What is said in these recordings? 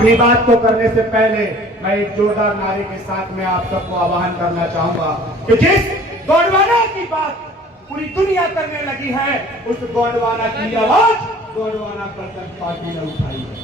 अपनी बात को करने से पहले मैं एक जोरदार नारे के साथ में आप सबको आह्वान करना चाहूंगा कि जिस गोंडवाना की बात पूरी दुनिया करने लगी है, उस गोंडवाना की आवाज गोंडवाना प्रदर्शन पार्टी ने उठाई है।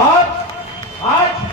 और आज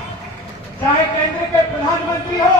चाहे केंद्र के प्रधानमंत्री हो,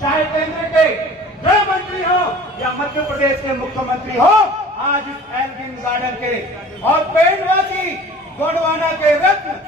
चाहे केंद्र के गृह मंत्री हो या मध्य प्रदेश के मुख्यमंत्री हो, आज इस एल्गिन गार्डन के और पेंडवासी गोंडवाना के रत्न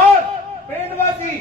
और पेंडवासी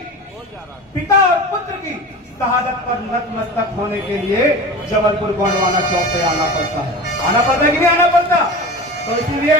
पिता और पुत्र की शहादत पर नतमस्तक होने के लिए जबलपुर गोंडवाना चौक पे आना पड़ता है। आना पड़ता है कि नहीं आना पड़ता? तो इसीलिए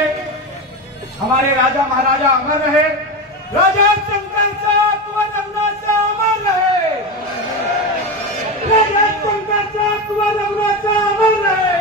हमारे राजा महाराजा अमर रहे, राजा शंकर शाह कुंवर रघुनाथ शाह अमर रहे, राजा शंकर शाह कुंवर रघुनाथ शाह अमर रहे,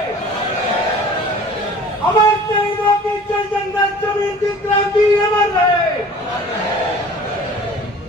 अमर शहीदों की जल जंगल जमीन की क्रांति अमर रहे।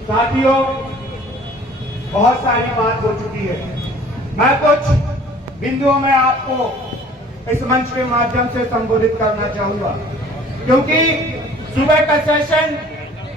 साथियों, बहुत सारी बात हो चुकी है। मैं कुछ बिंदुओं में आपको इस मंच के माध्यम से संबोधित करना चाहूंगा, क्योंकि सुबह का सेशन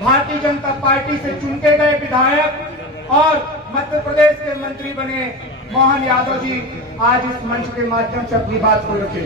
भारतीय जनता पार्टी से चुनके गए विधायक और मध्य प्रदेश के मंत्री बने मोहन यादव जी आज इस मंच के माध्यम से अपनी बात को रखे।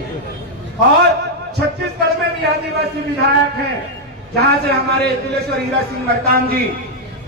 और छत्तीसगढ़ में भी आदिवासी विधायक हैं, जहां से हमारे तिलेश्वर हीरा सिंह मरकाम जी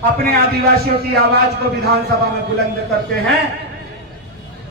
अपने आदिवासियों की आवाज को विधानसभा में बुलंद करते हैं।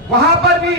वहां पर भी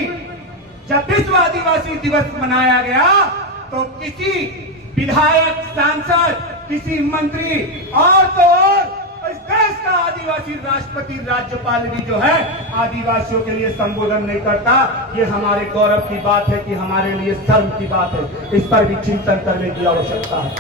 जब विश्व आदिवासी दिवस मनाया गया तो किसी विधायक, सांसद, किसी मंत्री और तो और इस देश का आदिवासी राष्ट्रपति, राज्यपाल भी जो है आदिवासियों के लिए संबोधन नहीं करता। ये हमारे गौरव की बात है कि हमारे लिए शर्म की बात है। इस पर भी चिंतन करने की आवश्यकता है।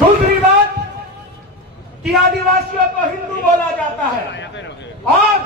दूसरी बात कि आदिवासियों को हिंदू बोला जाता है और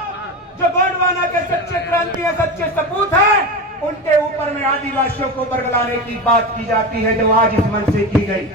जो गोंडवाना के सच्चे क्रांति, सच्चे सपूत हैं, उनके ऊपर में आदिवासियों को बरगलाने की बात की जाती है, जो आज इस मंच से की गई।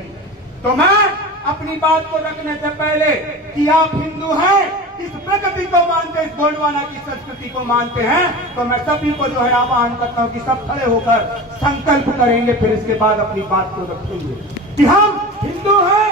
तो मैं अपनी बात को रखने से पहले कि आप हिंदू हैं, इस प्रकृति को मानते, इस गोंडवाना की संस्कृति को मानते हैं, तो मैं सभी को जो है आह्वान करता हूं कि सब खड़े होकर संकल्प करेंगे, फिर इसके बाद अपनी बात को रखेंगे कि हम हिंदू हैं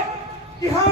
कि हम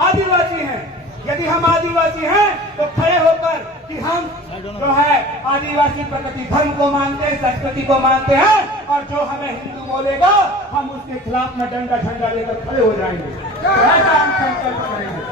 आदिवासी हैं। यदि हम आदिवासी हैं तो खड़े होकर कि हम जो है आदिवासी प्रकृति धर्म को मानते हैं, संस्कृति को मानते हैं, और जो हमें हिंदू बोलेगा हम उसके खिलाफ में डंडा झंडा लेकर खड़े हो जाएंगे। तो ऐसा हम संकल्प करेंगे।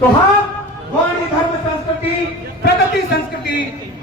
तो हम गौड़ी धर्म संस्कृति, प्रकृति संस्कृति,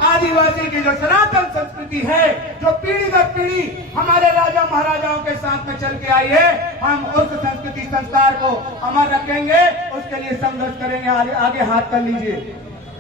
आदिवासी की जो सनातन संस्कृति है, जो पीढ़ी दर पीढ़ी हमारे राजा महाराजाओं के साथ में चल के आई है, हम उस संस्कृति संस्कार को अमर रखेंगे। उसके लिए संघर्ष करेंगे। आगे हाथ कर लीजिए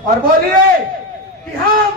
और बोलिए कि हम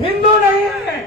हिंदू नहीं हैं,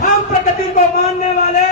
हम प्रकृति को मानने वाले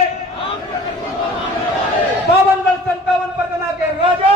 52 वर्ष 57 परगना के राजा,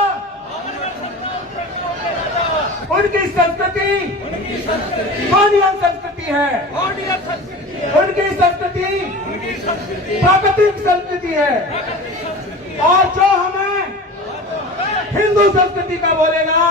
उनकी संस्कृति गोंडियन संस्कृति है, उनकी संस्कृति प्राकृतिक संस्कृति है। और जो हमें हिंदू संस्कृति का बोलेगा,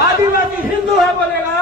आदिवासी हिंदू है बोलेगा,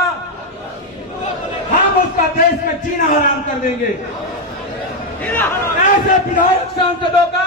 हम उसका देश में जीना हराम कर देंगे। ऐसे विधायक सांसदों का,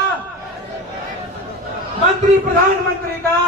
मंत्री प्रधानमंत्री का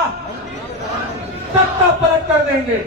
सत्ता पलट कर देंगे।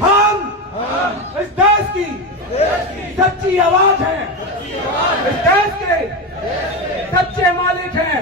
हम इस देश की सच्ची आवाज हैं, इस देश के सच्चे मालिक हैं।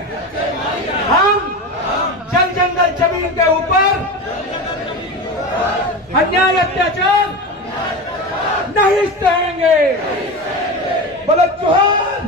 हम जल जंगल जमीन के ऊपर अन्याय अत्याचार नहीं सहेंगे। बोलो जोहार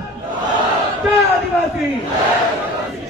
जय आदिवासी,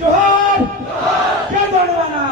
जोहार जय गोंडवाना।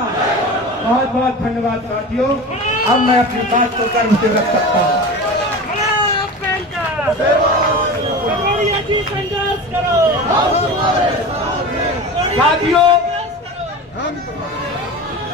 बहुत बहुत धन्यवाद साथियों। अब मैं अपनी बात को गर्व से रख सकता हूँ। साथियों,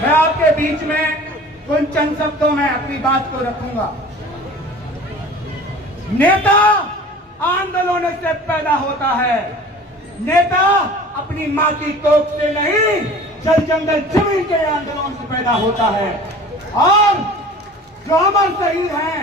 मैं आपके बीच में कुछ चंद शब्दों में अपनी बात को रखूंगा। नेता आंदोलन से पैदा होता है, नेता अपनी माँ की कोख से नहीं, जल जंगल जमीन के आंदोलन से पैदा होता है। और जो अमर शहीद हैं,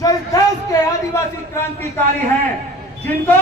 जो इस देश के आदिवासी क्रांतिकारी हैं, जिनको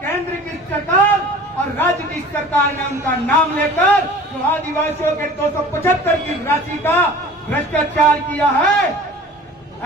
केंद्र की सरकार और राज्य की सरकार ने उनका नाम लेकर जो आदिवासियों के 275 की राशि का भ्रष्टाचार किया है,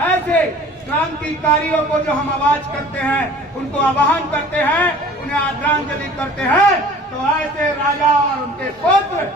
ऐसे क्रांतिकारियों को जो हम आवाज करते हैं, उनको आह्वान करते हैं, उन्हें आदरांजलि करते हैं, तो ऐसे राजा और उनके पुत्र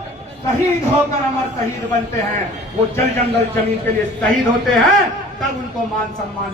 शहीद होकर अमर शहीद बनते हैं। वो जल जंगल जमीन के लिए शहीद होते हैं, तब उनको मान सम्मान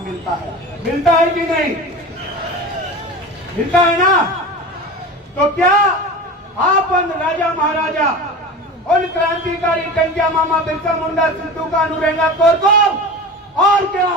मिलता है कि नहीं? मिलता है ना? तो क्या आपन राजा महाराजा उन क्रांतिकारी टंकिया मामा बिरसा मुंडा सिद्धू का अनुरेंगा कौर को और क्या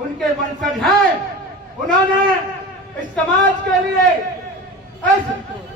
उनके वंशज हैं? उन्होंने इस समाज के लिए, इस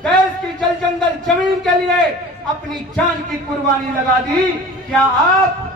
देश की जल जंगल जमीन के लिए अपनी जान की कुर्बानी लगा दी। क्या आप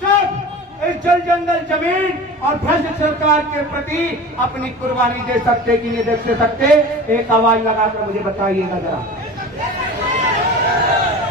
सब इस जल जंगल जमीन और भ्रष्ट सरकार के प्रति अपनी कुर्बानी दे सकते कि नहीं दे सकते? एक आवाज लगाकर मुझे बताइएगा जरा।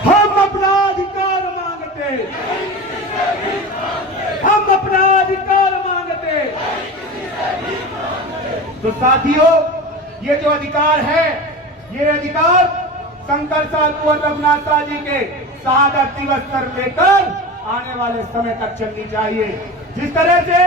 हम अपना अधिकार मांगते, हम अपना अधिकार मांगते। तो साथियों, ये जो अधिकार है, ये अधिकार शंकर साहब कुंवर रघुनाथ शाह जी के शहादत दिवस पर लेकर आने वाले समय तक चलनी चाहिए। जिस तरह से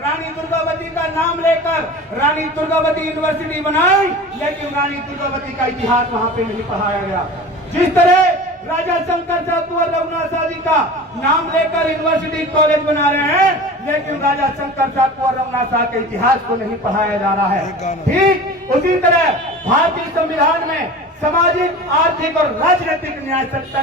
रानी दुर्गावती का नाम लेकर रानी दुर्गावती यूनिवर्सिटी बनाई, लेकिन रानी दुर्गावती का इतिहास वहां पे नहीं पढ़ाया गया। जिस तरह राजा शंकर साहब कुंवर रघुनाथ शाह जी का नाम लेकर यूनिवर्सिटी कॉलेज बना रहे हैं, लेकिन राजा शंकर साहब कुंवर रघुनाथ शाह के इतिहास को नहीं पढ़ाया जा रहा है। ठीक उसी तरह भारतीय संविधान में सामाजिक, आर्थिक और राजनीतिक न्याय सत्ता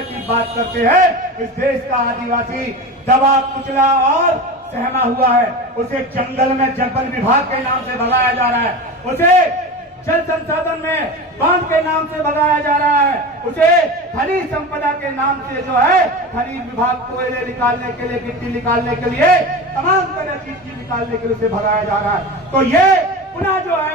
की बात करते हैं। इस देश का आदिवासी दबा, कुचला और सहमा हुआ है। उसे जंगल में वन विभाग के नाम से भगाया जा रहा है, उसे जल संसाधन में बांध के नाम से भगाया जा रहा है, उसे खनिज संपदा के नाम से जो है खनिज विभाग कोयले निकालने के लिए, गिट्टी निकालने के लिए, तमाम तरह की चीज निकालने के लिए उसे भगाया जा रहा है। तो ये पुनः जो है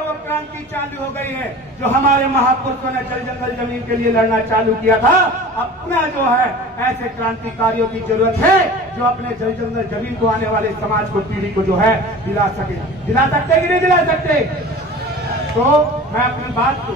वो क्रांति चालू हो गई है। जो हमारे महापुरुषों ने जल जंगल जमीन के लिए लड़ना चालू किया था, अब पुनः जो है ऐसे क्रांतिकारियों की जरूरत है जो अपने जल जंगल जमीन को आने वाले समाज को, पीढ़ी को जो है दिला सकते कि नहीं दिला सकते? तो मैं अपनी बात को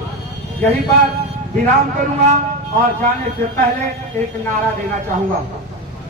यही पर विराम करूंगा और जाने से पहले एक नारा देना चाहूंगा।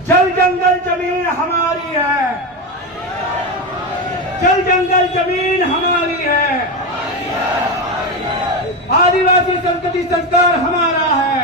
जल जंगल जमीन हमारी है, जल जंगल जमीन हमारी है, आदिवासी संस्कृति संस्कार हमारा है,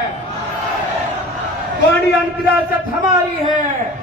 गोंडियन विरासत हमारी है।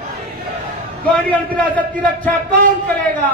गोंडियन विरासत की रक्षा कौन करेगा?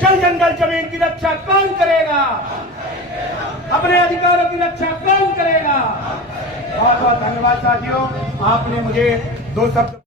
जल जंगल जमीन की रक्षा कौन करेगा? अपने अधिकारों की रक्षा कौन करेगा? बहुत बहुत धन्यवाद साथियों, आपने मुझे 2 शब्द